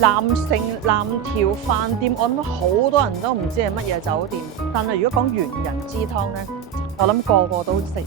藍條飯店，我諗好多人都唔知係乜嘢酒店。但係如果講元人之湯咧，我諗個個都識。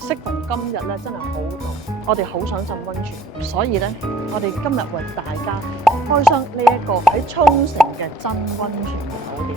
適逢今日咧，真係好凍，我哋好想浸溫泉，所以咧，我哋今日為大家開箱呢一個喺沖繩嘅真溫泉酒店。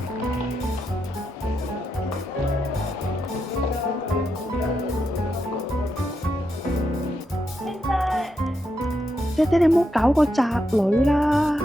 爹爹，你唔好搞個宅女啦！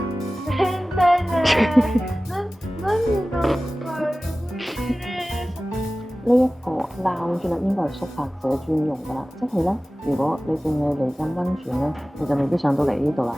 呢一個 lounge 咧，應該係宿泊者專用噶啦，即係咧，如果你淨係嚟浸溫泉咧，你就未必上到嚟呢度啦。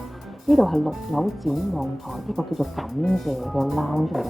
呢度係6樓展望台，一個叫做感謝嘅 lounge 嚟嘅，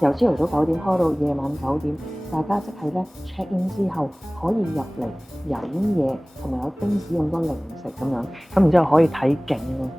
由朝頭早9點開到夜晚9點，大家即係咧 check in 之後可以入嚟飲嘢，同埋有丁士咁多零食咁樣，咁然之後可以睇景咯。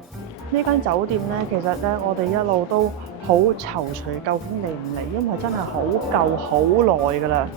呢間酒店咧，其實咧我哋一路都好躊躇，究竟嚟唔嚟？因為真係好舊好耐㗎啦。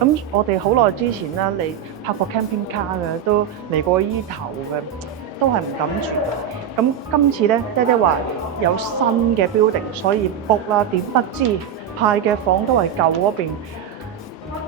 咁我哋好耐之前咧嚟拍過 camping car 嘅，都嚟過依頭嘅，都係唔敢住。咁今次咧，爹爹話有新嘅 building，所以 book 啦。點不知派嘅房都係舊嗰邊。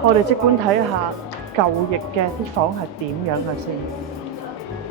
我哋即管睇下舊翼嘅啲房係點樣嘅先。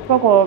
不過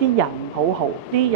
啲人好好，啲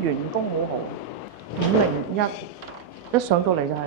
員工好好。501一上到嚟就係，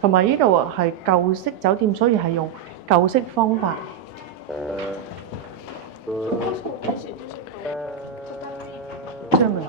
同埋呢度啊係舊式酒店，所以係用舊式方法。這樣咪？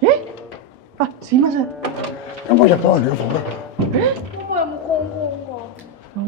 咦？啊，是乜啫？有冇入到人哋嘅房咧？我有冇空空㗎？有喎。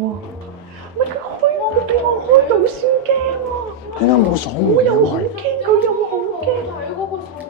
咪佢開，俾我開到先驚喎。點解冇鎖門嘅？我又好驚，佢又好驚。睇嗰個數字。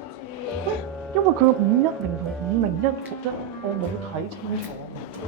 因為佢510同501我冇睇清楚。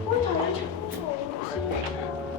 我睇清楚。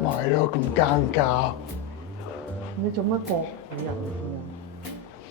咪咯，咁奸價。你做乜過人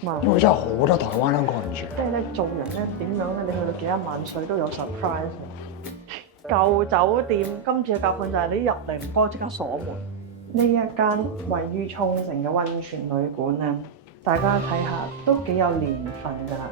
啊？因為真係好多台灣香港人住。即係咧，做人咧點樣咧？你去到幾多萬歲都有 surprise。舊酒店今次嘅教訓就係你入嚟唔該即刻鎖門。呢一間位於沖繩嘅溫泉旅館咧，大家睇下都幾有年份㗎啦。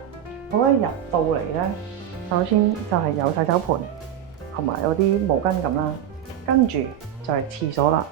嗰一日到嚟咧，首先就係有洗手盆同埋有啲毛巾咁啦，跟住就係廁所啦，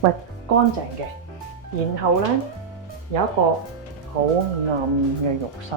喂，乾淨嘅。然後咧有一個好暗嘅浴室，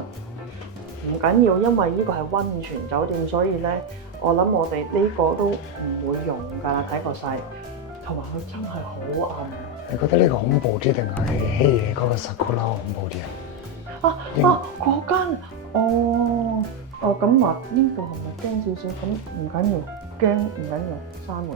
唔緊要，因為呢個係溫泉酒店，所以咧我諗我哋呢個都唔會用㗎啦，睇個勢，同埋佢真係好暗。你覺得呢個恐怖啲定係希嘢嗰個 Sakura 恐怖啲啊？嗰間咁話呢度係咪驚少少？咁唔緊要，驚唔緊要，閂門。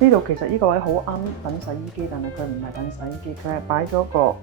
呢度其實呢個位好啱等洗衣機，但係佢唔係等洗衣機，佢係擺咗個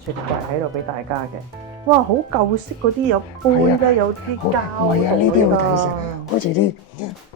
雪櫃喺度俾大家嘅。哇，好舊式嗰啲有杯咧，有啲膠袋㗎。唔係啊，呢啲好睇成，好似啲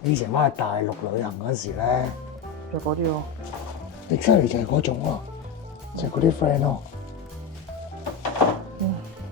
以前翻去大陸旅行嗰時咧，就嗰啲咯。迪士尼就係嗰種咯，就係嗰啲 friend 咯。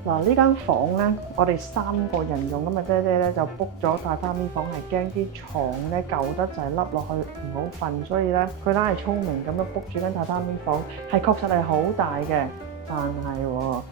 嗱，呢間房咧，我哋3個人用，咁啊爹爹咧就 book 咗大花咪房，係驚啲床咧舊得就係笠落去唔好瞓，所以咧佢懶係聰明咁樣 book 住間大花咪房，係確實係好大嘅，但係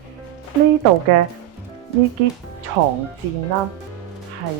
呢度嘅呢啲床墊啦係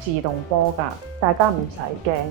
自動波㗎，大家唔使驚，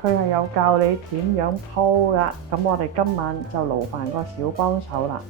佢係有教你點樣鋪㗎。咁我哋今晚就勞煩個小幫手啦。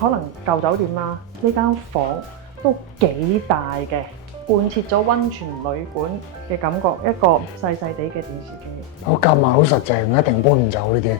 可能舊酒店啦，呢間房都幾大嘅，貫徹咗溫泉旅館嘅感覺，一個細細地嘅電視機。我夾埋好實淨，一定搬唔走呢啲。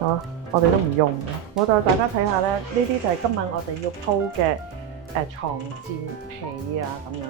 好，我哋都唔用嘅。我帶大家睇下咧，呢啲就係今晚我哋要鋪嘅牀墊被啊咁樣啦。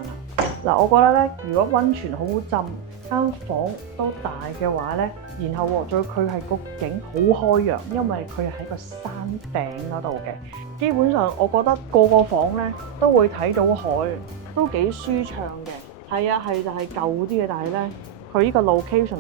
嗱，我覺得咧，如果溫泉好浸，間房都大嘅話咧，然後再佢係個景好開揚，因為佢係喺個山頂嗰度嘅。基本上我覺得個個房咧都會睇到海，都幾舒暢嘅。係啊，係就係舊啲嘅，但係咧佢呢個 location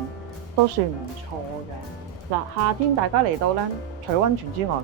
都算唔錯嘅。嗱，夏天大家嚟到咧，除咗溫泉之外，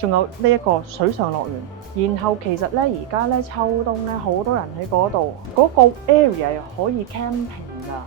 仲有呢一個水上樂園。然後其實咧，而家咧秋冬咧，好多人喺嗰度，嗰個 area 可以 camping 㗎。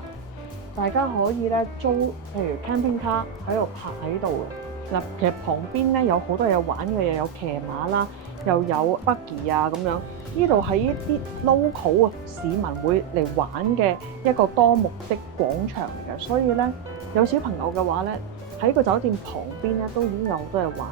大家可以咧租，譬如 camping car 喺度泊喺度嘅。嗱，其實旁邊咧有好多嘢玩嘅，又有騎馬啦，又有 buggy 啊咁樣。呢度係一啲 local 啊市民會嚟玩嘅一個多目的廣場嚟嘅，所以咧有小朋友嘅話咧喺個酒店旁邊咧都已經有好多嘢玩。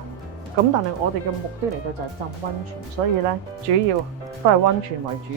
咁但係我哋嘅目的嚟到就係浸溫泉，所以咧主要都係溫泉為主。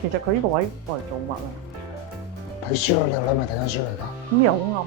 其實佢呢個位攞嚟做乜啊？睇書咯，你咪睇緊書嚟㗎。咁又好暗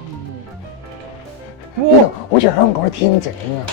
喎！呢度好似香港啲天井啊！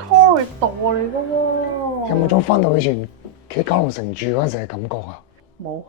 corridor 嚟嘅喎。有冇種翻到以前企九龍城住嗰陣時嘅感覺啊？冇，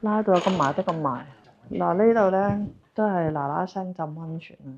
拉到有咁埋得咁埋。嗱呢度咧都係嗱嗱聲浸溫泉啊！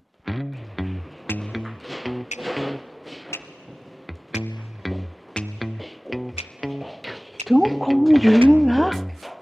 點解咁遠嘅？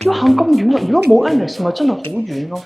要行咁遠啊！如果冇 Annex 咪真係好遠咯。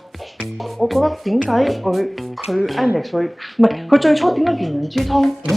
我覺得點解佢 Annex 會唔係佢最初點解元人之湯？點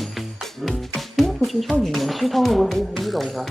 解佢最初元人之湯會喺呢度㗎？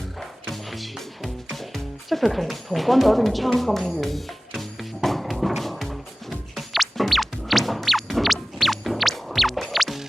即係佢同君酒店差咁遠。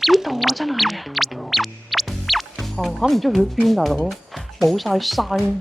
呢度啊真係啊！唔知去邊大佬，冇晒山。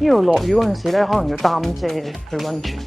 呢度落雨嗰陣時咧，可能要擔遮去溫泉。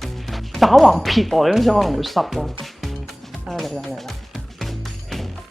打橫撇落嚟嗰陣時可能會濕咯。嚟啦！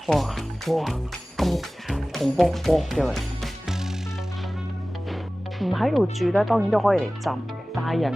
哇！咁紅卜卜嘅喂！唔喺度住咧，當然都可以嚟浸嘅。大人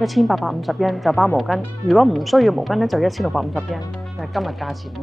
1850yen就包毛巾，如果唔需要毛巾咧，就1650yen，係今日價錢啦。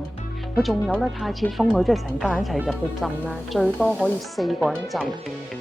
佢仲有咧太設風呂，即係成家人一齊入去浸咧，最多可以4個人浸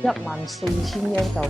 ，14000 yen就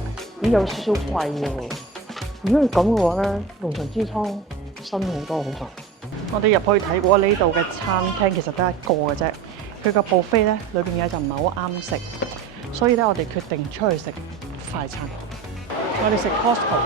已經有少少貴嘅喎。如果係咁嘅話咧，龍神之湯新好多好在。我哋入去睇過呢度嘅餐廳，其實得一個嘅啫。佢個 buffet 咧裏邊嘢就唔係好啱食，所以咧我哋決定出去食快餐。我哋食 Costco。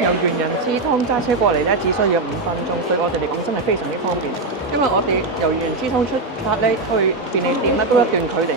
由元人之湯揸車過嚟咧，只需要5分鐘，對我哋嚟講真係非常之方便。因為我哋由元人之湯出發咧去便利店咧都一段距離，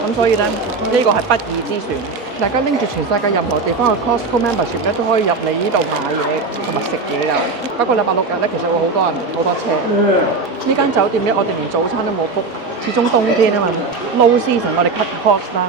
咁所以咧呢個係不二之選。大家拎住全世界任何地方嘅 Costco membership 咧都可以入嚟呢度買嘢同埋食嘢㗎。不過禮拜六日咧其實會好多人好多車。呢間酒店咧我哋連早餐都冇 book，始終冬天啊嘛 ，low season 我哋 cut cost 啦。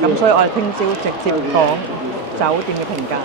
咁所以我哋聽朝直接講酒店嘅評價。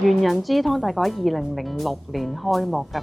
元人之湯大概喺2006年開幕嘅，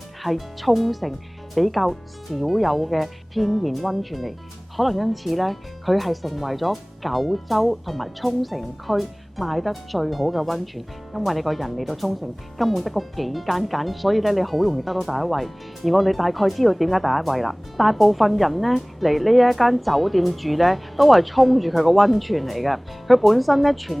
係沖繩比較少有嘅天然溫泉嚟，可能因此咧，佢係成為咗九州同埋沖繩區賣得最好嘅溫泉。因為你個人嚟到沖繩根本得嗰幾間揀，所以咧你好容易得到第一位。而我哋大概知道點解第一位啦。大部分人咧嚟呢一間酒店住咧，都係沖住佢個溫泉嚟嘅。佢本身咧泉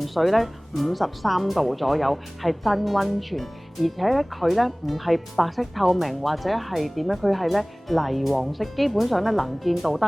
水咧53度左右，係真溫泉。而且咧佢咧唔係白色透明或者係點樣，佢係咧泥黃色，基本上咧能見度得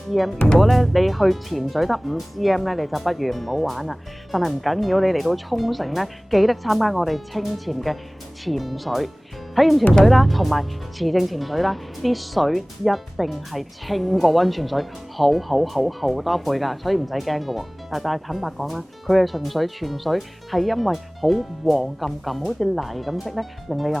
5cm。如果咧你去潛水得5cm咧，你就不如唔好玩啦。但係唔緊要，你嚟到沖繩咧，記得參加我哋清潛嘅潛水體驗潛水啦，同埋持證潛水啦，啲水一定係清過溫泉水好多倍㗎，所以唔使驚嘅喎。但係坦白講啦，佢係純粹泉水，係因為好黃冚冚，好似泥咁色咧，令你又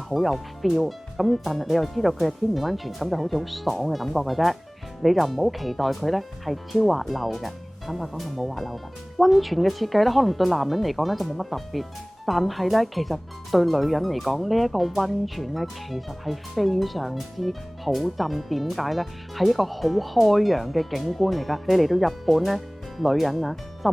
好有 feel。咁但係你又知道佢係天然溫泉，咁就好似好爽嘅感覺嘅啫。你就唔好期待佢咧係超滑溜嘅。坦白講係冇滑溜㗎。溫泉嘅設計咧，可能對男人嚟講咧就冇乜特別，但係咧其實對女人嚟講，呢一個溫泉咧其實係非常之好浸。點解咧？係一個好開揚嘅景觀嚟㗎。你嚟到日本咧，女人啊浸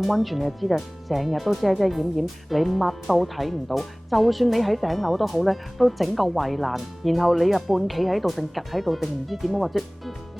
溫泉你就知啦，成日都遮遮掩掩，你乜都睇唔到。就算你喺頂樓都好咧，都整個圍欄，然後你又半企喺度定趌喺度定唔知點樣，或者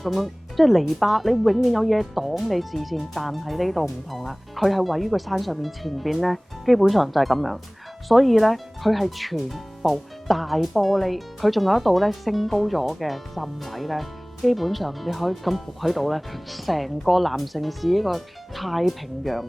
咁樣即係籬笆，你永遠有嘢擋你視線。但係呢度唔同啦，佢係位於個山上面，前邊咧基本上就係咁樣，所以咧佢係全部大玻璃，佢仲有一度咧升高咗嘅浸位咧。基本上你可以咁伏喺度咧，成個南城市呢個太平洋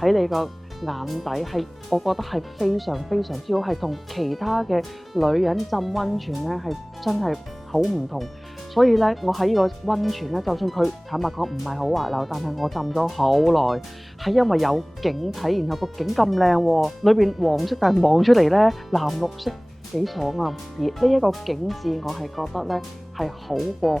喺你個眼底，係我覺得係非常之好，係同其他嘅女人浸溫泉咧係真係好唔同。所以咧，我喺呢個溫泉咧，就算佢坦白講唔係好滑溜，但係我浸咗好耐，係因為有景睇，然後個景咁靚喎，裏邊黃色但係望出嚟咧藍綠色。幾爽啊！而呢一個景緻，我係覺得咧係好過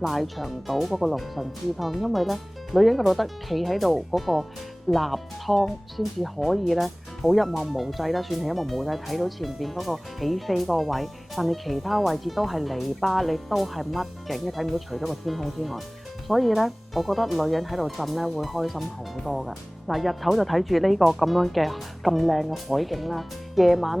瀨長島嗰個龍神之湯，因為咧女人嘅道德企喺度嗰個立湯先至可以咧，好一望無際啦，算係一望無際睇到前邊嗰個起飛嗰個位，但係其他位置都係籬笆，你都係乜景都睇唔到，除咗個天空之外。所以咧，我覺得女人喺度浸咧會開心好多㗎。嗱，日頭就睇住呢個咁樣嘅咁靚嘅海景啦，夜晚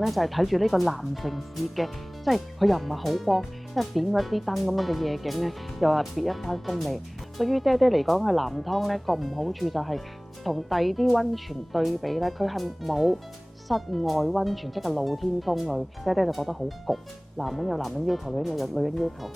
咧就係睇住呢個南城市嘅，即係佢又唔係好光，因為點咗啲燈咁樣嘅夜景咧，又係別一番風味。對於爹哋嚟講嘅南湯咧個唔好處就係同第二啲溫泉對比咧，佢係冇室外溫泉，即係露天風呂，爹哋就覺得好焗。男人有男人要求，女人有女人要求。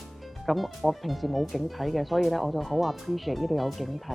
咁我平時冇景睇嘅，所以咧我就好 appreciate 呢度有景睇。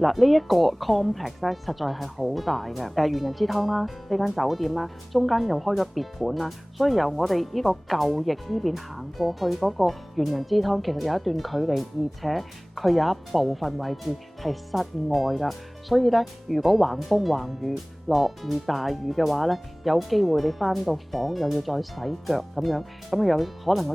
嗱，呢一個 complex 咧實在係好大嘅。元人之湯啦，呢間酒店啦，中間又開咗別館啦，所以由我哋呢個舊翼呢邊行過去嗰個元人之湯，其實有一段距離，而且佢有一部分位置係室外㗎。所以咧，如果橫風橫雨、落雨大雨嘅話咧，有機會你翻到房又要再洗腳咁樣，咁有可能有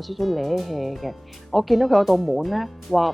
少少唦氣嘅。我見到佢有道門咧，話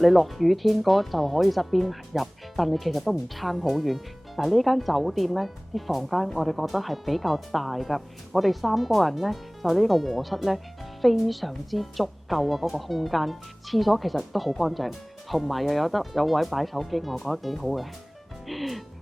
你落雨天嗰就可以側邊入，但係其實都唔差好遠。嗱，呢間酒店咧，啲房間我哋覺得係比較大㗎。我哋3個人咧，就呢個和室咧非常之足夠啊！嗰個空間，廁所其實都好乾淨，同埋又有位擺手機，我覺得幾好嘅。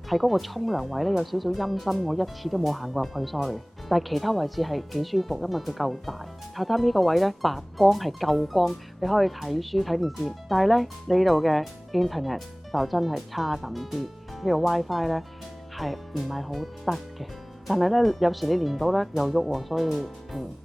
係嗰個沖涼位咧有少少陰森，我一次都冇行過入去 sorry。但係其他位置係幾舒服，因為佢夠大。榻榻米個位咧白光係夠光，你可以睇書睇電視。但係咧呢度嘅 internet 就真係差咁啲，呢個 WiFi 咧係唔係好得嘅。但係咧有時你連到咧又喐喎，所以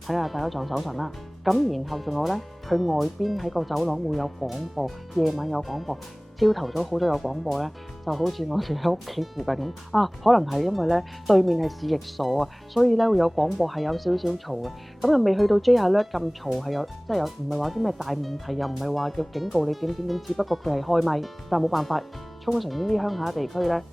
睇下大家撞手神啦。咁然後仲有咧，佢外邊喺個走廊會有廣播，夜晚有廣播。朝頭早好多有廣播咧，就好似我哋喺屋企附近咁啊。可能係因為咧對面係市役所啊，所以咧會有廣播係有少少嘈嘅。咁又未去到 J Alert 咁嘈，係有即係有唔係話啲咩大問題，又唔係話叫警告你點點點，只不過佢係開咪，但係冇辦法。沖繩呢啲鄉下地區咧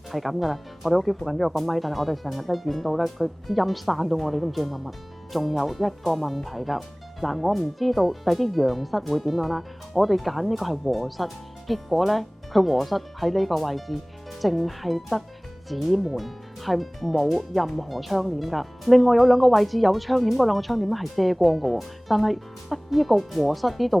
係咁噶啦，我哋屋企附近都有個咪，但係我哋成日都遠到咧，佢啲音散到我哋都唔知乜乜。仲有一個問題㗎，嗱，我唔知道第啲洋室會點樣啦。我哋揀呢個係和室，結果咧佢和室喺呢個位置，淨係得紙門，係冇任何窗簾㗎。另外有2個位置有窗簾，嗰2個窗簾咧係遮光㗎喎，但係得呢個和室呢度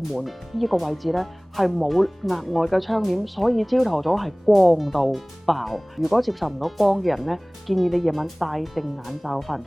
門呢個位置咧係冇額外嘅窗簾，所以朝頭早係光到爆。如果接受唔到光嘅人咧，建議你夜晚戴定眼罩瞓。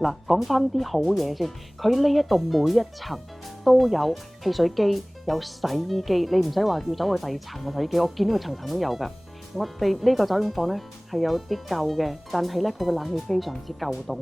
嗱，講翻啲好嘢先，佢呢一度每一層都有汽水機，有洗衣機，你唔使話要走去第2層嘅洗衣機，我見到佢層層都有㗎。我哋呢個酒店房咧係有啲舊嘅，但係咧佢嘅冷氣非常之夠凍。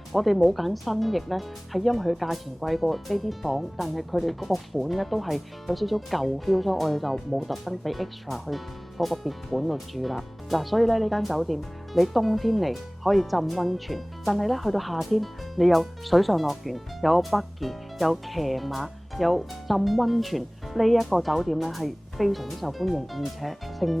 我哋冇揀新翼咧，係因為佢價錢貴過呢啲房，但係佢哋嗰個款咧都係有少少舊 feel，所以我哋就冇特登俾 extra 去嗰個別館度住啦。嗱，所以咧呢間酒店你冬天嚟可以浸溫泉，但係咧去到夏天你有水上樂園，有 buggy，有騎馬，有浸溫泉。呢一個酒店咧係非常之受歡迎，而且性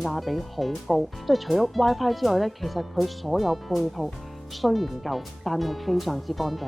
價比好高。即係除咗 WiFi 之外咧，其實佢所有配套雖然舊，但係非常之乾淨。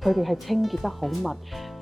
佢哋係清潔得好密，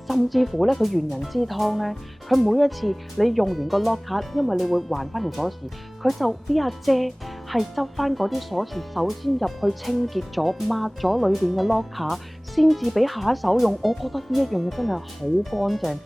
甚至乎咧佢元人之湯咧，佢每一次你用完個 lock 卡，因為你會還翻條鎖匙，佢就啲阿姐係執翻嗰啲鎖匙，首先入去清潔咗抹咗裏邊嘅 lock 卡，先至俾下一手用。我覺得呢一樣嘢真係好乾淨。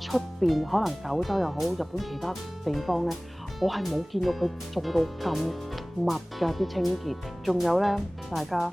出邊可能九州又好，日本其他地方咧，我係冇見到佢做到咁密㗎啲清潔。仲有咧，大家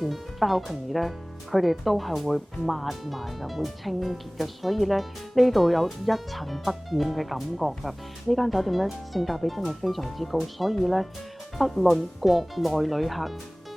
連 balcony 咧，佢哋都係會抹埋㗎，會清潔嘅。所以咧，呢度有一塵不染嘅感覺㗎。呢間酒店咧性價比真係非常之高，所以咧，不論國內旅客、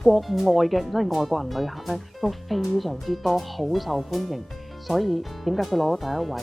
國外嘅即係外國人旅客咧，都非常之多，好受歡迎。所以點解佢攞第1位？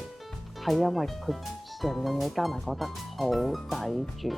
係因為佢成樣嘢加埋覺得好抵住。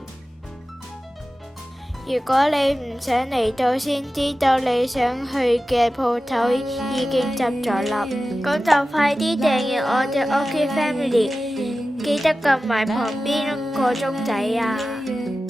如果你唔想嚟到先知道你想去嘅鋪頭已經執咗笠，咁就快啲訂閱我哋 OK Family，記得撳埋旁邊個鐘仔啊！